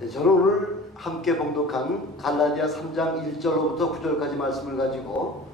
네, 저는 오늘 함께 봉독한 갈라디아 3장 1절로부터 9절까지 말씀을 가지고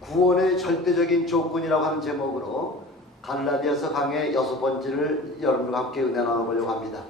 구원의 절대적인 조건이라고 하는 제목으로 갈라디아서 강의 6번째를 여러분과 함께 은혜 나눠보려고 합니다.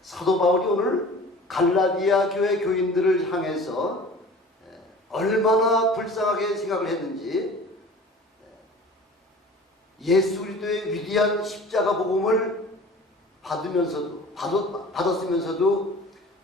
사도 바울이 오늘 갈라디아 교회 교인들을 향해서 얼마나 불쌍하게 생각을 했는지, 예수 그리스도의 위대한 십자가 복음을 받았으면서도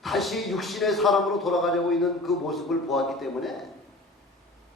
다시 육신의 사람으로 돌아가려고 있는 그 모습을 보았기 때문에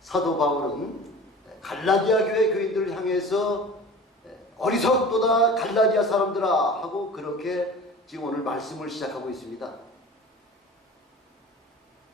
사도 바울은 갈라디아 교회 교인들을 향해서 어리석도다 갈라디아 사람들아 하고 그렇게 지금 오늘 말씀을 시작하고 있습니다.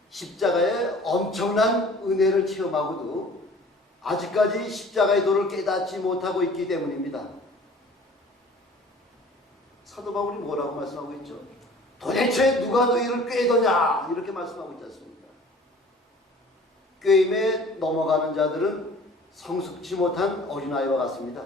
십자가의 엄청난 은혜를 체험하고도 아직까지 십자가의 도를 깨닫지 못하고 있기 때문입니다. 사도 바울이 뭐라고 말씀하고 있죠? 도대체 누가 너희를 꾀더냐 이렇게 말씀하고 있지 않습니까? 꾀임에 넘어가는 자들은 성숙지 못한 어린아이와 같습니다.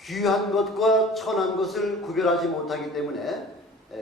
귀한 것과 천한 것을 구별하지 못하기 때문에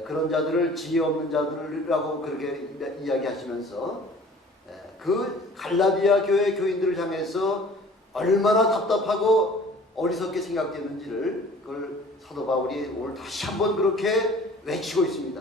그런 자들을 지혜 없는 자들이라고 그렇게 이야기하시면서 그 갈라디아 교회 교인들을 향해서 얼마나 답답하고 어리석게 생각되는지를 그걸 사도 바울이 오늘 다시 한번 그렇게 외치고 있습니다.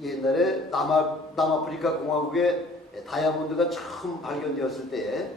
옛날에 남아프리카 공화국에 다이아몬드가 처음 발견되었을 때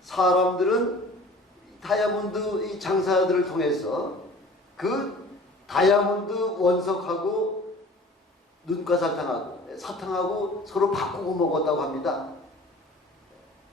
사람들은 다이아몬드 이 장사들을 통해서 그 다이아몬드 원석하고 사탕하고 서로 바꾸고 먹었다고 합니다.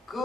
그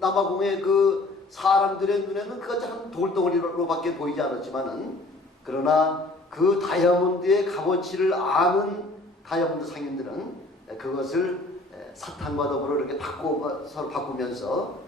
남아공의 그 사람들의 눈에는 그것이 한 돌덩어리로밖에 보이지 않았지만은, 그러나 그 다이아몬드의 값어치를 아는 다이아몬드 상인들은 그것을 사탕과 더불어 이렇게 서로 바꾸면서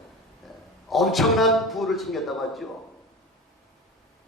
엄청난 부를 챙겼다고 하죠.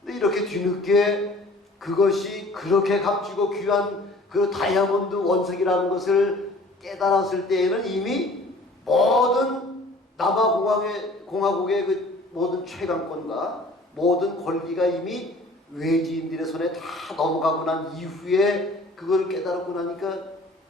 근데 이렇게 뒤늦게 그것이 그렇게 값지고 귀한 그 다이아몬드 원석이라는 것을 깨달았을 때에는 이미 모든 남아공화국의 그 모든 최강권과 모든 권리가 이미 외지인들의 손에 다 넘어가고 난 이후에 그걸 깨달았고 나니까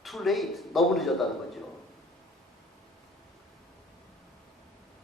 too late, 너무 늦었다는 거죠.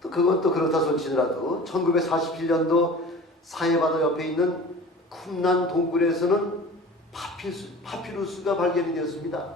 또 그건 또 그렇다 손치더라도 1947년도 사해바다 옆에 있는 쿰란 동굴에서는 파피루스가 발견이 되었습니다.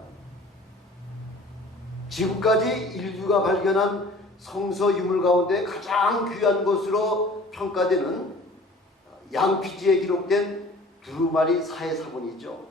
지금까지 인류가 발견한 성서 유물 가운데 가장 귀한 것으로 평가되는 양피지에 기록된 두루마리 사해 사본이죠.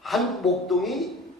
한 목동이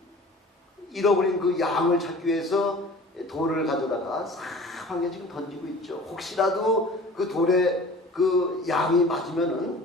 잃어버린 그 양을 찾기 위해서 돌을 가져다가 사방에 지금 던지고 있죠. 혹시라도 그 돌에 그 양이 맞으면은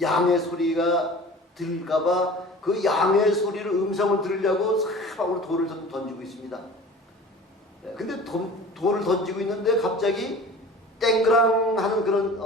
양의 소리가 들릴까봐 그 양의 소리를 음성을 들으려고 사방으로 돌을 던지고 있습니다. 근데 돌을 던지고 있는데 갑자기 땡그랑 하는 그런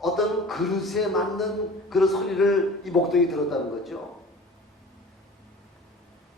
어떤 그릇에 맞는 그런 소리를 이 목동이 들었다는 거죠.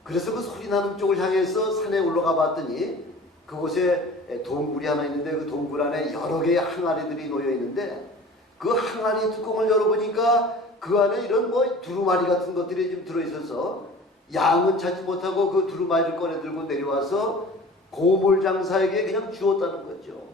그래서 그 소리 나는 쪽을 향해서 산에 올라가 봤더니 그곳에 동굴이 하나 있는데 그 동굴 안에 여러 개의 항아리들이 놓여 있는데 그 항아리 뚜껑을 열어보니까 그 안에 이런 두루마리 같은 것들이 좀 들어있어서 양은 찾지 못하고 그 두루마리를 꺼내 들고 내려와서 고물 장사에게 그냥 주었다는 거죠.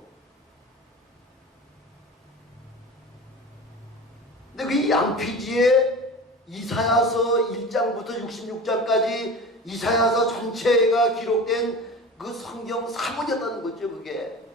근데 그 양피지에 이사야서 1장부터 66장까지 이사야서 전체가 기록된 그 성경 사본이었다는 거죠. 그게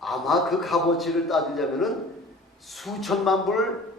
아마 그 값어치를 따지려면은 수천만 불,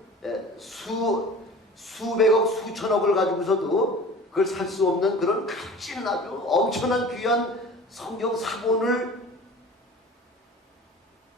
수백억, 수천억을 가지고서도 그걸 살 수 없는 그런 값진 아주 엄청난 귀한 성경 사본을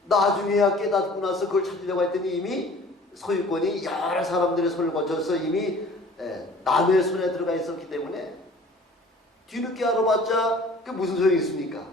나중에야 깨닫고 나서 그걸 찾으려고 했더니 이미 소유권이 여러 사람들의 손을 거쳐서 이미 남의 손에 들어가 있었기 때문에 뒤늦게 알아봤자 그게 무슨 소용이 있습니까?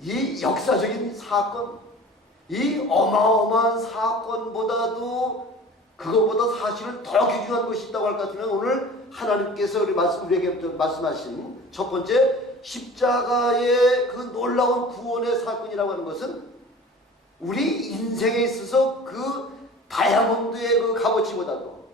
이 역사적인 사건, 이 어마어마한 사건보다도 그것보다 사실은 더 귀중한 것이 있다고 할 것 같으면 오늘 하나님께서 우리에게 말씀하신 첫 번째 십자가의 그 놀라운 구원의 사건이라고 하는 것은 우리 인생에 있어서 그 다이아몬드의 그 값어치보다도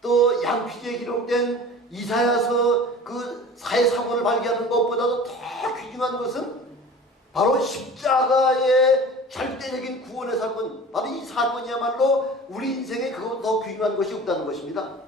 또 양피지에 기록된 이사야서 그 사회사건을 발견하는 것보다도 더 귀중한 것은 바로 십자가의 절대적인 구원의 사건, 바로 이 사건이야말로 우리 인생에 그것보다 더 귀중한 것이 없다는 것입니다.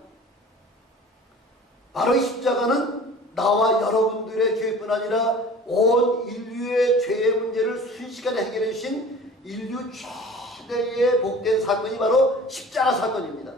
바로 이 십자가는 나와 여러분들의 죄뿐 아니라 온 인류의 죄의 문제를 순식간에 해결해 주신 인류 최대의 복된 사건이 바로 십자가 사건입니다.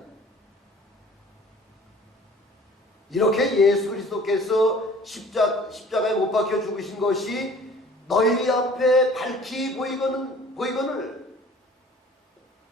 이렇게 예수 그리스도께서 십자가에 못 박혀 죽으신 것이 너희 앞에 밝히 보이거늘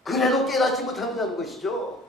그래도 깨닫지 못한다는 것이죠.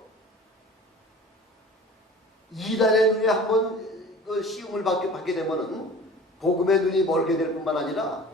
이단의 눈에 한번 그 시움을 받게 되면은 복음의 눈이 멀게 될 뿐만 아니라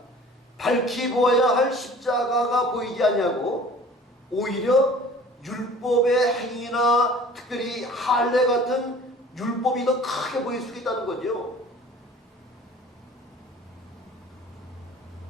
밝히 보아야 할 십자가가 보이지 아니하고 오히려 율법의 행위나 특별히 할례 같은 율법이 더 크게 보일 수 있다는 거죠.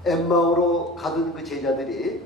엠마오로 가던 그 제자들이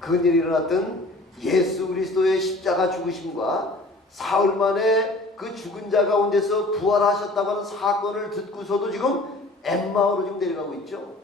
그일이 일어났던 예수 그리스도의 십자가 죽으심과 사흘 만에 그 죽은 자 가운데서 부활하셨다고 하는 사건을 듣고서도 지금 엠마오로 지금 내려가고 있죠.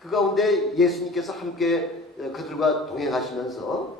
그 가운데 예수님께서 함께 그들과 동행하시면서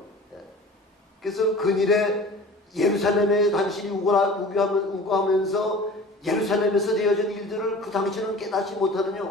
그래서 그일에 예루살렘에 당신이 우고하면서 예루살렘에서 되어진 일들을 그 당신은 깨닫지 못하느냐.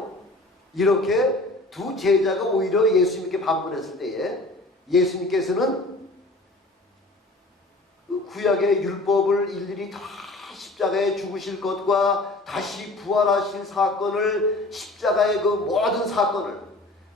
이렇게 두 제자가 오히려 예수님께 반문했을 때에 예수님께서는 그 구약의 율법을 일일이 다 십자가에 죽으실 것과 다시 부활하실 사건을 십자가의 그 모든 사건을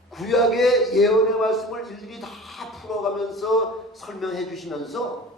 구약의 예언의 말씀을 일일이 다 풀어가면서 설명해 주시면서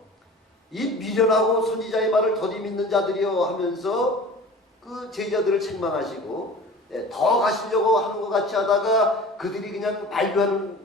이 미련하고 선지자의 말을 더디 믿는 자들이여 하면서 그 제자들을 책망하시고 더 가시려고 하는 것 같이 하다가 그들이 그냥 만류하는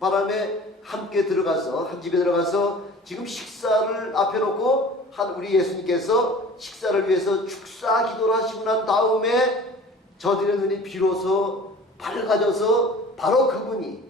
바람에 함께 들어가서 한 집에 들어가서 지금 식사를 앞에 놓고 우리 예수님께서 식사를 위해서 축사 기도를 하시고 난 다음에 저들의 눈이 비로소 밝아져서 바로 그분이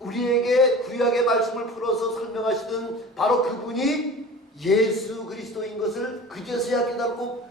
우리에게 구약의 말씀을 풀어서 설명하시던 바로 그분이 예수 그리스도인 것을 그제서야 깨닫고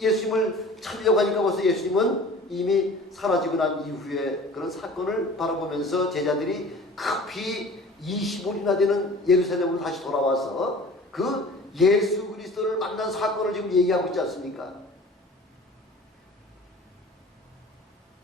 예수님을 찾으려고 하니까 벌써 예수님은 이미 사라지고 난 이후에 그런 사건을 바라보면서 제자들이 급히 20일이나 되는 예루살렘으로 다시 돌아와서 그 예수 그리스도를 만난 사건을 지금 얘기하고 있지 않습니까?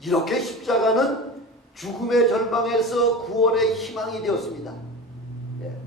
이렇게 십자가는 죽음의 절망에서 구원의 희망이 되었습니다.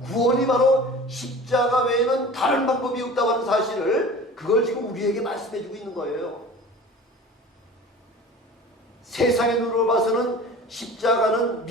구원이 바로 십자가 외에는 다른 방법이 없다고 하는 사실을 그걸 지금 우리에게 말씀해 주고 있는 거예요. 세상의 눈으로 봐서는 십자가는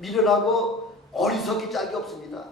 미련하고 어리석기 짝이 없습니다.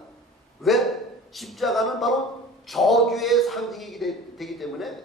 왜? 십자가는 바로 저주의 상징이 되기 때문에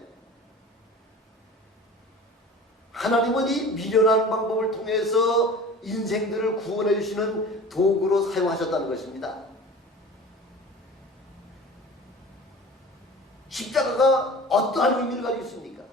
하나님은 이 미련한 방법을 통해서 인생들을 구원해 주시는 도구로 사용하셨다는 것입니다. 십자가가 어떠한 의미를 가지고 있습니까?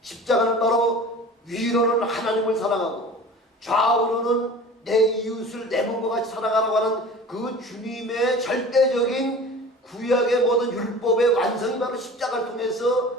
십자가는 바로 위로는 하나님을 사랑하고 좌우로는 내 이웃을 내 몸과 같이 사랑하라고 하는 그 주님의 절대적인 구약의 모든 율법의 완성이 바로 십자가를 통해서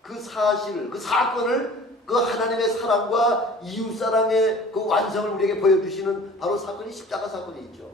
그 사실을, 그 사건을 그 하나님의 사랑과 이웃사랑의 그 완성을 우리에게 보여주시는 바로 사건이 십자가 사건이 있죠.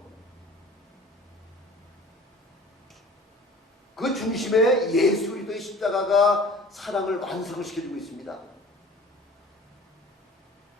그 중심에 예수 그리스도의 십자가가 사랑을 완성을 시켜주고 있습니다.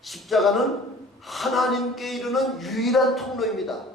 십자가는 하나님께 이르는 유일한 통로입니다.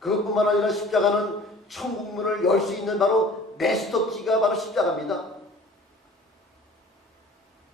그것뿐만 아니라 십자가는 천국문을 열 수 있는 바로 메스터키가 바로 십자가입니다.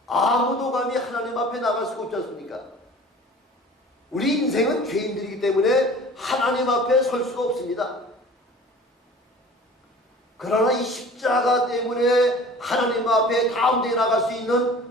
아무도 감히 하나님 앞에 나갈 수가 없지 않습니까? 우리 인생은 죄인들이기 때문에 하나님 앞에 설 수가 없습니다. 그러나 이 십자가 때문에 하나님 앞에 가운데 나갈 수 있는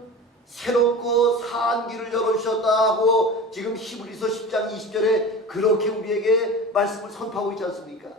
새롭고 사한 길을 열어주셨다고 지금 히브리서 10장 20절에 그렇게 우리에게 말씀을 선포하고 있지 않습니까?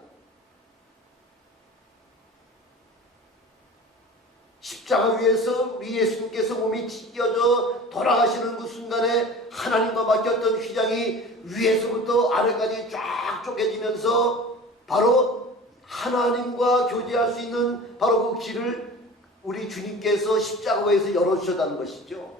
십자가 위에서 우리 예수님께서 몸이 찢겨져 돌아가시는 그 순간에 하나님과 맡겼던 휘장이 위에서부터 아래까지 쫙 쪼개지면서 바로 하나님과 교제할 수 있는 바로 그 길을 우리 주님께서 십자가에서 열어주셨다는 것이죠.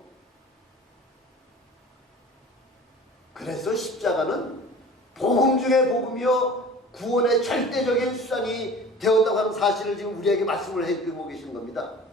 그래서 십자가는 복음 중에 복음이요 구원의 절대적인 수단이 되었다고 하는 사실을 지금 우리에게 말씀을 해주고 계신 겁니다.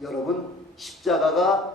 여러분, 십자가가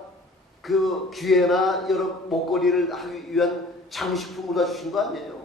그 귀에나 여러 목걸이를 하기 위한 장식품으로 주신 거 아니에요.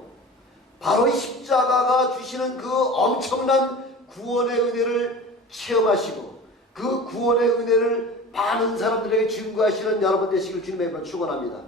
바로 이 십자가가 주시는 그 엄청난 구원의 은혜를 체험하시고 그 구원의 은혜를 많은 사람들에게 증거하시는 여러분 되시길 주님의 이름으로 축원합니다.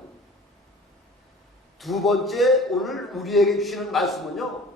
두 번째, 오늘 우리에게 주시는 말씀은요,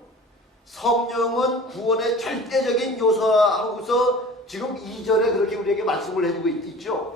성령은 구원의 절대적인 요소하고서 지금 2절에 그렇게 우리에게 말씀을 해주고 있죠.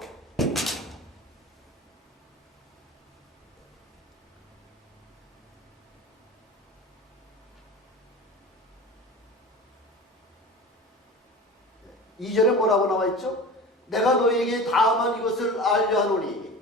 이 절에 뭐라고 나와 있죠? 내가 너희에게 다만 이것을 알려 하노니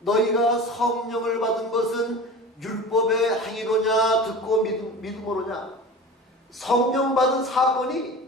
너희가 성령을 받은 것은 율법의 행위로냐 듣고 믿음으로냐. 성령 받은 사건이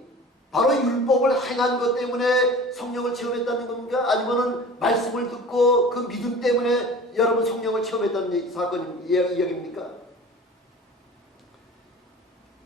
바로 율법을 행한 것 때문에 성령을 체험했다는 겁니까? 아니면은 말씀을 듣고 그 믿음 때문에 여러분 성령을 체험했다는 사건 이야기입니까?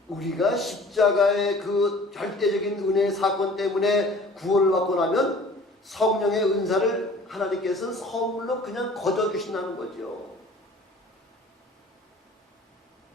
우리가 십자가의 그 절대적인 은혜의 사건 때문에 구원을 받고 나면 성령의 은사를 하나님께서 선물로 그냥 거저 주신다는 거죠.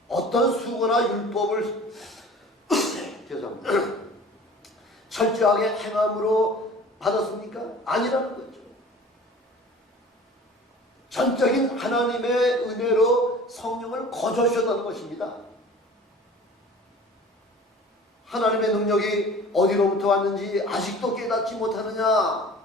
어떤 수고나 율법을 죄송합니다. 철저하게 행함으로 받았습니까? 아니라는 거죠. 전적인 하나님의 은혜로 성령을 거저 주셨다는 것입니다. 하나님의 능력이 어디로부터 왔는지 아직도 깨닫지 못하느냐?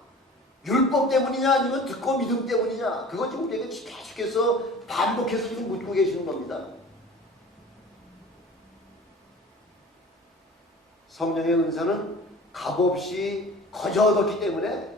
율법 때문이냐 아니면 듣고 믿음 때문이냐? 그것 지금 우리에게 계속해서 반복해서 지금 묻고 계시는 겁니다. 성령의 은사는 값없이 거저 얻었기 때문에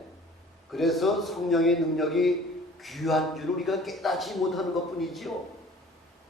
그래서 성령의 능력이 귀한 줄 우리가 깨닫지 못하는 것뿐이지요.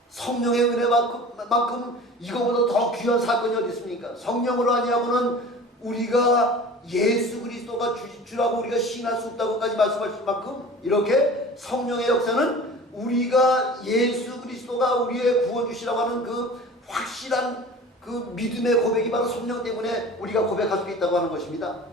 성령의 은혜만큼 이거보다 더 귀한 사건이 어디 있습니까? 성령으로 아니하고는 우리가 예수 그리스도가 주라고 우리가 신할 수 없다고까지 말씀하실 만큼 이렇게 성령의 역사는 우리가 예수 그리스도가 우리의 구원주시라고 하는 그 확실한 그 믿음의 고백이 바로 성령 때문에 우리가 고백할 수 있다고 하는 것입니다.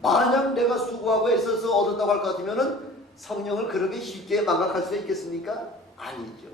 만약 내가 수고하고 애써서 얻었다고 할 것 같으면은 성령을 그렇게 쉽게 망각할 수 있겠습니까? 아니죠.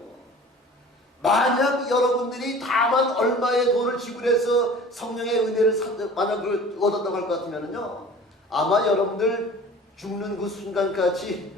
만약 여러분들이 다만 얼마의 돈을 지불해서 성령의 은혜를 만약 얻었다고 할 것 같으면은요, 아마 여러분들 죽는 그 순간까지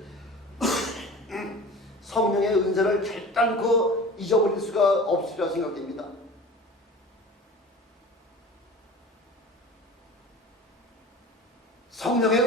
성령의 은사를 결단코 잊어버릴 수가 없으리라 생각됩니다. 성령의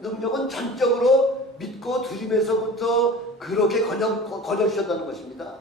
능력은 전적으로 믿고 드리면서부터 그렇게 거저주셨다는 것입니다.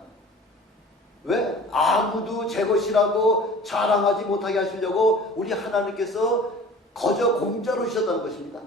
왜? 아무도 제 것이라고 자랑하지 못하게 하시려고 우리 하나님께서 거저 공짜로 주셨다는 것입니다.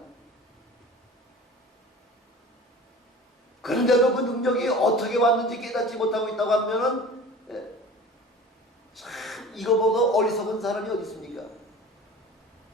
그런데도 그 능력이 어떻게 왔는지 깨닫지 못하고 있다고 하면은 참 이거보다 어리석은 사람이 어디 있습니까?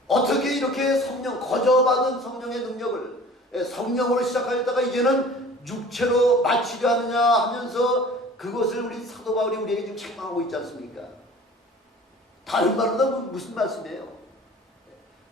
어떻게 이렇게 거저받은 성령의 능력을 성령으로 시작하였다가 이제는 육체로 마치려 하느냐 하면서 그것을 우리 사도 바울이 우리에게 지금 책망하고 있지 않습니까? 다른 말로 무슨 말씀이에요?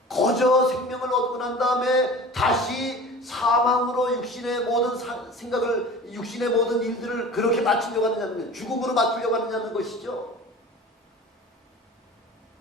거저 생명을 얻고 난 다음에 다시 사망으로 육신의 모든 생각을, 육신의 모든 일들을 그렇게 맞추려고 하느냐는, 죽음으로 맞추려고 하느냐는 것이죠.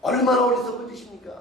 얼마나 어리석은 짓입니까?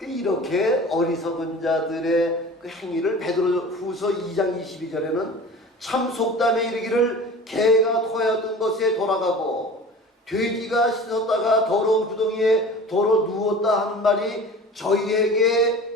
이렇게 어리석은 자들의 그 행위를 베드로후서 2장 22절에는 참 속담에 이르기를 개가 토하였던 것에 돌아가고 돼지가 씻었다가 더러운 구덩이에 도로 누웠다 하는 말이 저희에게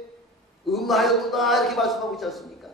응하였다 이렇게 말씀하고 있지 않습니까?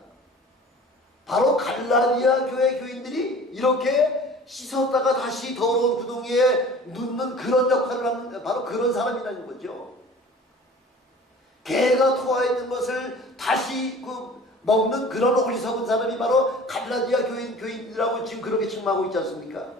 바로 갈라디아 교회 교인들이 이렇게 씻었다가 다시 더러운 구덩이에 눕는 그런 역할을 하는 바로 그런 사람이라는 거죠. 개가 토하였던 것을 다시 먹는 그런 어리석은 사람이 바로 갈라디아 교인들하고 지금 그렇게 책망하고 있지 않습니까?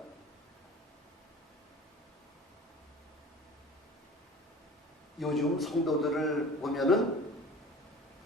요즘 성도들을 보면은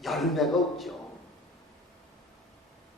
열매가 없죠.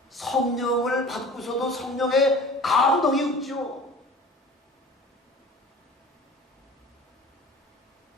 성령을 받고서도 성령의 감동이 없죠.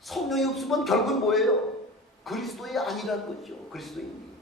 성령이 없으면 결국은 뭐예요? 그리스도의 아니라는 거죠. 그리스도인이.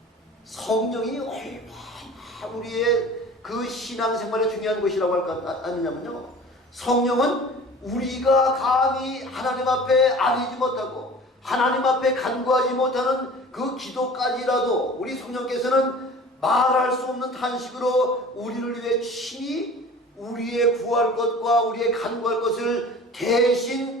성령이 얼마나 우리의 그 신앙생활에 중요한 것이라고 할까 하느냐면요. 성령은 우리가 감히 하나님 앞에 아뢰지 못하고 하나님 앞에 간구하지 못하는 그 기도까지라도 우리 성령께서는 말할 수 없는 탄식으로 우리를 위해 친히 우리의 구할 것과 우리의 간구할 것을 대신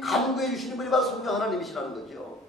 간구해 주시는 분이 바로 성령 하나님이시라는 거죠.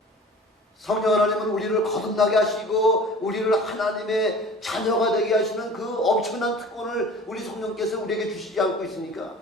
성령 하나님은 우리를 거듭나게 하시고 우리를 하나님의 자녀가 되게 하시는 그 엄청난 특권을 우리 성령께서 우리에게 주시지 않고 있습니까?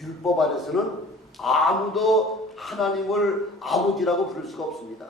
율법 아래서는 아무도 하나님을 아버지라고 부를 수가 없습니다.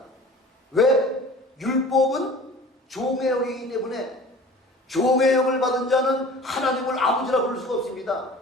왜? 율법은 종의 영이기 때문에 종의 영을 받은 자는 하나님을 아버지라 부를 수가 없습니다.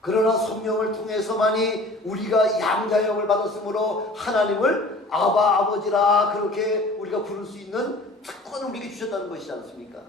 그러나 성령을 통해서만이 우리가 양자영을 받았으므로 하나님을 아바 아버지라 그렇게 우리가 부를 수 있는 특권을 우리에게 주셨다는 것이지 않습니까?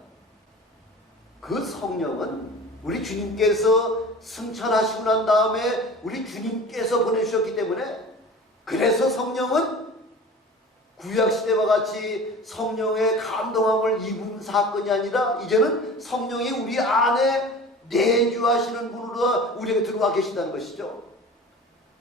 그 성령은 우리 주님께서 승천하시고 난 다음에 우리 주님께서 보내주셨기 때문에 그래서 성령은 구약시대와 같이 성령의 감동함을 입은 사건이 아니라 이제는 성령이 우리 안에 내주하시는 분으로 우리에게 들어와 계신다는 것이죠.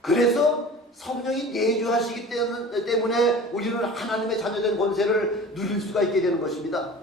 그래서 성령이 내주하시기 때문에 우리는 하나님의 자녀된 권세를 누릴 수가 있게 되는 것입니다.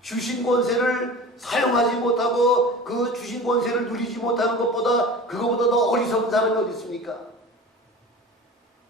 주신 권세를 사용하지 못하고 그 주신 권세를 누리지 못하는 것보다 그거보다 더 어리석은 사람이 어디 있습니까?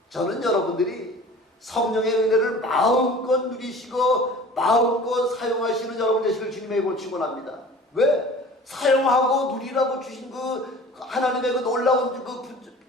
저는 여러분들이 성령의 은혜를 마음껏 누리시고 마음껏 사용하시는 여러분 되시길 주님의 이름으로 축원합니다. 왜? 사용하고 누리라고 주신 그 하나님의 그 놀라운 그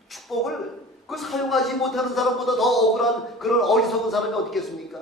축복을 그 사용하지 못하는 사람보다 더 억울한 그런 어리석은 사람이 어디 있겠습니까?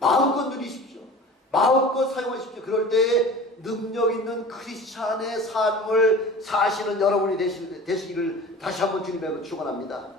마음껏 누리십시오. 마음껏 사용하십시오. 그럴 때에 능력 있는 크리스찬의 삶을 사시는 여러분이 되시기를 다시 한번 주님의 축원합니다.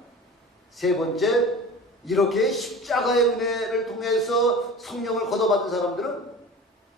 세 번째, 이렇게 십자가의 은혜를 통해서 성령을 거둬받은 사람들은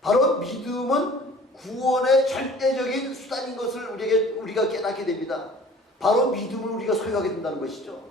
바로 믿음은 구원의 절대적인 수단인 것을 우리가 깨닫게 됩니다. 바로 믿음을 우리가 소유하게 된다는 것이죠.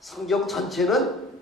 성경 전체는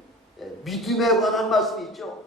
믿음에 관한 말씀이 있죠.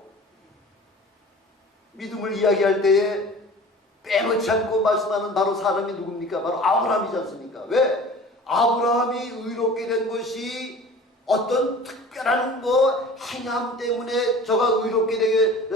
믿음을 이야기할 때에 빼놓지 않고 말씀하는 바로 사람이 누굽니까? 바로 아브라함이지 않습니까? 왜? 아브라함이 의롭게 된 것이 어떤 특별한 행함 때문에 저가 의롭게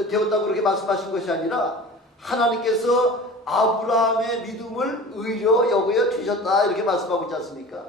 되었다고 그렇게 말씀하신 것이 아니라 하나님께서 아브라함의 믿음을 의로 여겨 주셨다 이렇게 말씀하고 있지 않습니까?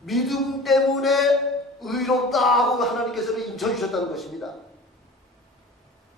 믿음 때문에 의롭다 하고 하나님께서는 인쳐주셨다는 것입니다.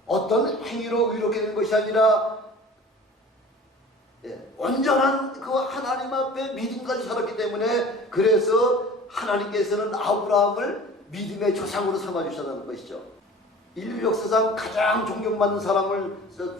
어떤 행위로 의롭게 된 것이 아니라 온전한 그 하나님 앞에 믿음까지 살았기 때문에 그래서 하나님께서는 아브라함을 믿음의 조상으로 삼아주셨다는 것이죠. 인류 역사상 가장 존경받는 사람을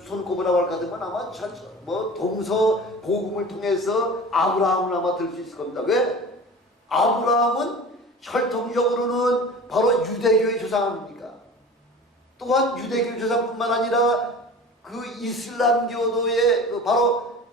손꼽으라고 할 것 같으면 아마 동서 복음을 통해서 아브라함을 아마 들 수 있을 겁니다. 왜? 아브라함은 혈통적으로는 바로 유대교의 조상 아닙니까? 또한 유대교 조상뿐만 아니라 그 이슬람교도의 바로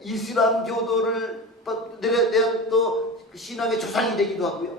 이슬람교도를 대한 또 신앙의 조상이 되기도 하고요.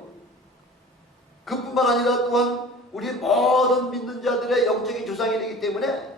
그뿐만 아니라 또한 우리 모든 믿는 자들의 영적인 조상이 되기 때문에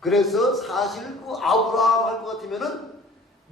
그래서 사실 그 아브라함 할 것 같으면은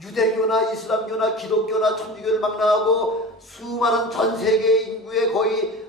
유대교나 이슬람교나 기독교나 천주교를 망라하고 수많은 전 세계 인구의 거의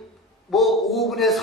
5분의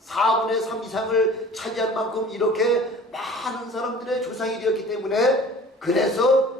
4분의 3 이상을 차지할 만큼 이렇게 많은 사람들의 조상이 되었기 때문에 그래서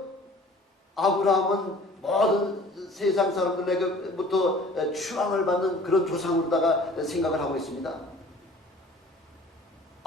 아브라함은 모든 세상 사람들에게부터 추앙을 받는 그런 조상으로다가 생각을 하고 있습니다.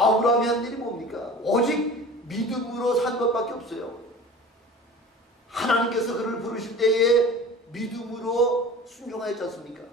아브라함이 한 일이 뭡니까? 오직 믿음으로 산 것밖에 없어요. 하나님께서 그를 부르실 때에 믿음으로 순종하였지 않습니까?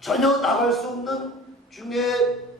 전혀 나갈 수 없는 중에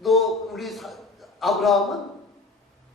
우리 아브라함은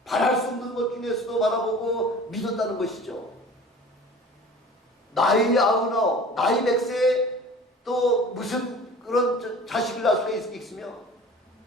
바랄 수 없는 것 중에서도 바라보고 믿었다는 것이죠. 나이 99, 나이 100세 또 무슨 그런 자식을 낳을 수가 있으며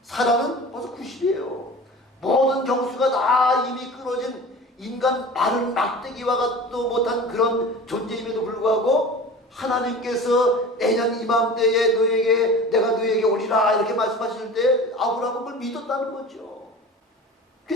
사라는 벌써 90이에요. 모든 경수가 다 이미 끊어진 인간 마른 막대기와 같도 못한 그런 존재임에도 불구하고 하나님께서 내년 이맘때에 내가 너에게 오리라 이렇게 말씀하실 때 아브라함은 그걸 믿었다는 거죠.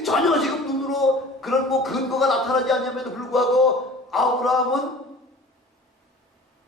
전혀 지금 눈으로 그런 근거가 나타나지 않음에도 불구하고 아브라함은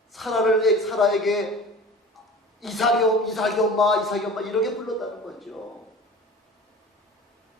사라에게 이삭이 엄마 이렇게 불렀다는 거죠.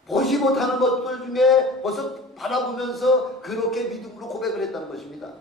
보지 못하는 것들 중에 벌써 바라보면서 그렇게 믿음으로 고백을 했다는 것입니다.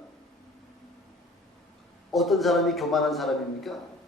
어떤 사람이 교만한 사람입니까?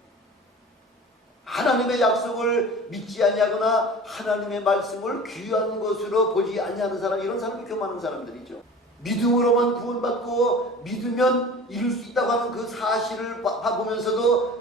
하나님의 약속을 믿지 아니하거나 하나님의 말씀을 귀한 것으로 보지 아니하는 사람, 이런 사람이 교만한 사람들이죠. 믿음으로만 구원받고 믿으면 이룰 수 있다고 하는 그 사실을 보면서도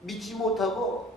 믿지 못하고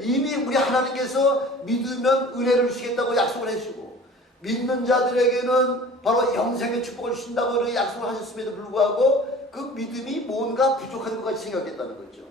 이미 우리 하나님께서 믿으면 은혜를 주시겠다고 약속을 해주시고 믿는 자들에게는 바로 영생의 축복을 주신다고 약속을 하셨음에도 불구하고 그 믿음이 뭔가 부족한 것 같이 생각했다는 거죠.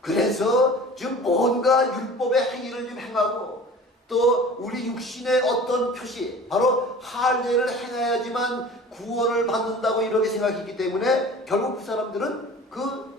그래서 지금 뭔가 율법의 행위를 좀 행하고 또 우리 육신의 어떤 표시, 바로 할례를 행해야지만 구원을 받는다고 이렇게 생각했기 때문에 결국 그 사람들은 그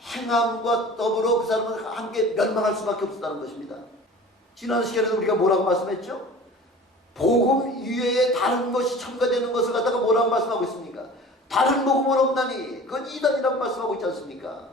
행함과 더불어 그 사람은 함께 멸망할 수밖에 없었다는 것입니다. 지난 시간에도 우리가 뭐라고 말씀했죠? 복음 이외에 다른 것이 첨가되는 것을 갖다가 뭐라고 말씀하고 있습니까? 다른 복음은 없나니 그건 이단이라고 말씀하고 있지 않습니까?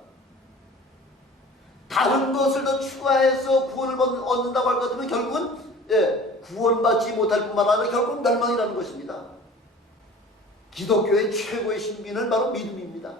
다른 것을 더 추가해서 구원을 얻는다고 할 것 같으면 결국은 구원받지 못할 뿐만 아니라 결국은 멸망이라는 것입니다. 기독교의 최고의 신비는 바로 믿음입니다.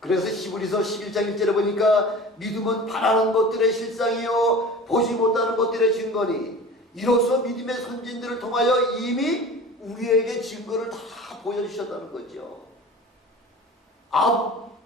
그래서 히브리서 11장 1절에 보니까 믿음은 바라는 것들의 실상이요 보지 못하는 것들의 증거니 이로써 믿음의 선진들을 통하여 이미 우리에게 증거를 다 보여주셨다는 거죠.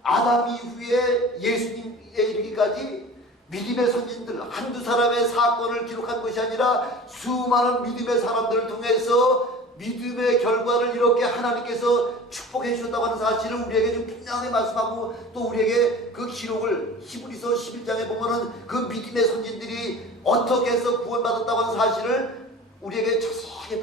아담 이후에 예수님에 이르기까지 믿음의 선진들 한두 사람의 사건을 기록한 것이 아니라 수많은 믿음의 사람들을 통해서 믿음의 결과를 이렇게 하나님께서 축복해 주셨다고 하는 사실을 우리에게 좀 분명하게 말씀하고 또 우리에게 그 기록을 히브리서 11장에 보면은 그 믿음의 선진들이 어떻게 해서 구원받았다고 하는 사실을 우리에게 자세하게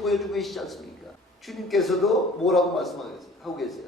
보여주고 계시지 않습니까? 주님께서도 뭐라고 말씀하고 계세요?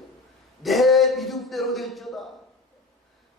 내 믿음대로 될지어다.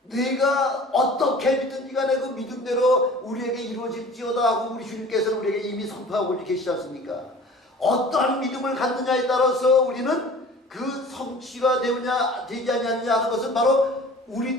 네가 어떻게 믿든지 간에 그 믿음대로 우리에게 이루어질지어다 하고 우리 주님께서는 우리에게 이미 선포하고 계시지 않습니까? 어떠한 믿음을 갖느냐에 따라서 우리는 그 성취가 되느냐 되지 않느냐 하는 것은 바로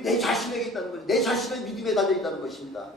내 자신에게 있다는 거예요. 내 자신의 믿음에 달려 있다는 것입니다.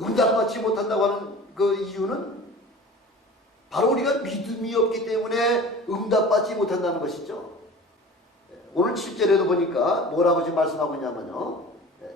응답받지 못한다고 하는 그 이유는 바로 우리가 믿음이 없기 때문에 응답받지 못한다는 것이죠. 오늘 7절에도 보니까 뭐라고 지금 말씀하고 있냐면요.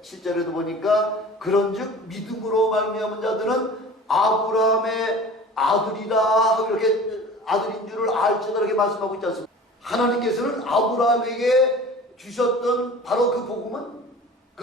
7절에도 보니까 그런즉 믿음으로 말미암은 자들은 아브라함의 아들이다 하고 이렇게 아들인 줄을 알지다 이렇게 말씀하고 있지 않습니까? 하나님께서는 아브라함에게 주셨던 바로 그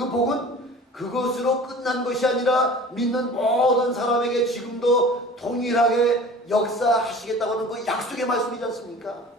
복은 그것으로 끝난 것이 아니라 믿는 모든 사람에게 지금도 동일하게 역사하시겠다고 하는 그 약속의 말씀이지 않습니까?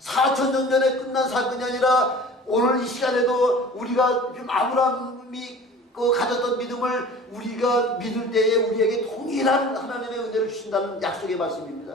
4,000년 전에 끝난 사건이 아니라 오늘 이 시간에도 우리가 지금 아브라함이 가졌던 믿음을 우리가 믿을 때에 우리에게 동일한 하나님의 은혜를 주신다는 약속의 말씀입니다.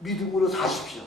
믿음으로 사십시오.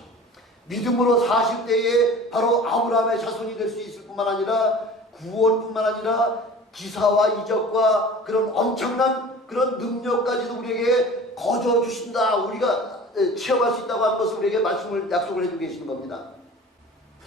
믿음으로 사실 때에 바로 아브라함의 자손이 될 수 있을 뿐만 아니라 구원뿐만 아니라 기사와 이적과 그런 엄청난 그런 능력까지도 우리에게 거저 주신다. 우리가 체험할 수 있다고 하는 것을 우리에게 약속을 해주고 계시는 겁니다.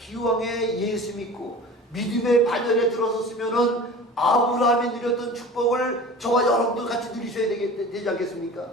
기왕에 예수 믿고 믿음의 반열에 들어섰으면은 아브라함이 누렸던 축복을 저와 여러분도 같이 누리셔야 되지 않겠습니까?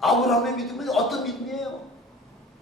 아브라함의 믿음은 어떤 믿음이에요?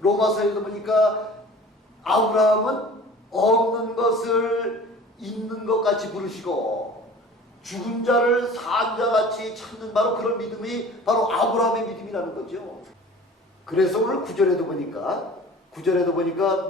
로마서에도 보니까 아브라함은 없는 것을 있는 것 같이 부르시고 죽은 자를 산 자같이 찾는 바로 그런 믿음이 바로 아브라함의 믿음이라는 거죠. 그래서 오늘 구절에도 보니까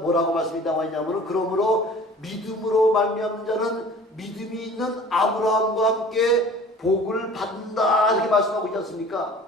뭐라고 말씀이 나와 있냐면, 그러므로 믿음으로 말미암는 자는 믿음이 있는 아브라함과 함께 복을 받는다, 이렇게 말씀하고 있지 않습니까?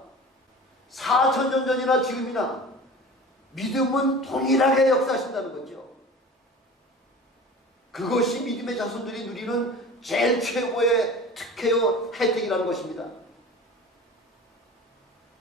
4,000년 전이나 지금이나 믿음은 동일하게 역사하신다는 거죠. 그것이 믿음의 자손들이 누리는 제일 최고의 특혜요 혜택이라는 것입니다.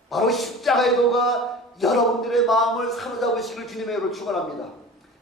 바로 십자가의 도가 여러분들의 마음을 사로잡으시길 주님의 이름으로 축원합니다.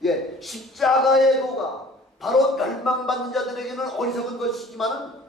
예, 십자가의 도가 바로 멸망받는 자들에게는 어리석은 것이지만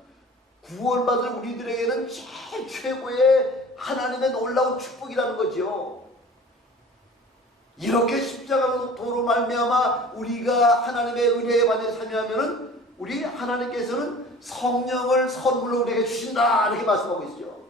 구원받을 우리들에게는 제일 최고의 하나님의 놀라운 축복이라는 거죠. 이렇게 십자가 도로 말미암아 우리가 하나님의 은혜에 관해 참여하면은 우리 하나님께서는 성령을 선물로 우리에게 주신다, 이렇게 말씀하고 있죠.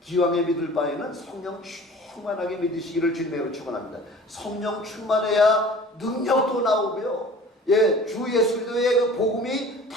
기왕에 믿을 바에는 성령 충만하게 믿으시기를 주님의 이름으로 축원합니다. 성령 충만해야 능력도 나오고요. 예, 주 예수 그리스도의 그 복음이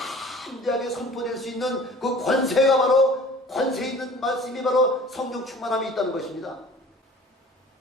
담대하게 선포될 수 있는 그 권세가 바로, 권세 있는 말씀이 바로 성령 충만함이 있다는 것입니다.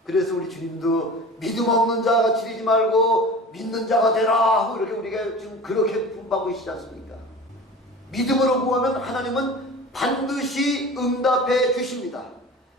그래서 우리 주님도 믿음 없는 자가 지리지 말고 믿는 자가 되라, 이렇게 우리가 지금 그렇게 분부하고 계시지 않습니까? 믿음으로 구하면 하나님은 반드시 응답해 주십니다.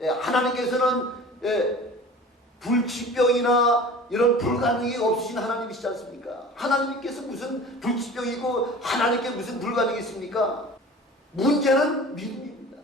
예, 하나님께서는 불치병이나 이런 불가능이 없으신 하나님이시지 않습니까? 하나님께서 무슨 불치병이 있고 하나님께 무슨 불가능이 있습니까? 문제는 믿음입니다.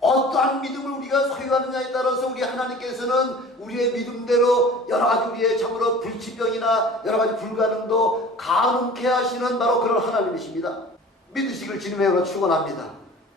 어떠한 믿음을 우리가 소유하느냐에 따라서 우리 하나님께서는 우리의 믿음대로 여러가지 우리의 참으로 불치병이나 여러가지 불가능도 가능케 하시는 바로 그런 하나님이십니다. 믿으시길 주님의 이름으로 축원합니다.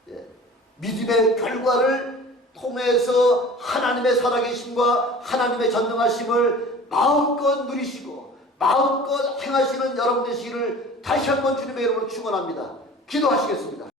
예. 믿음의 결과를 통해서 하나님의 살아계심과 하나님의 전능하심을 마음껏 누리시고 마음껏 행하시는 여러분 되시기를 다시 한번 주님의 이름으로 축원합니다. 기도하시겠습니다.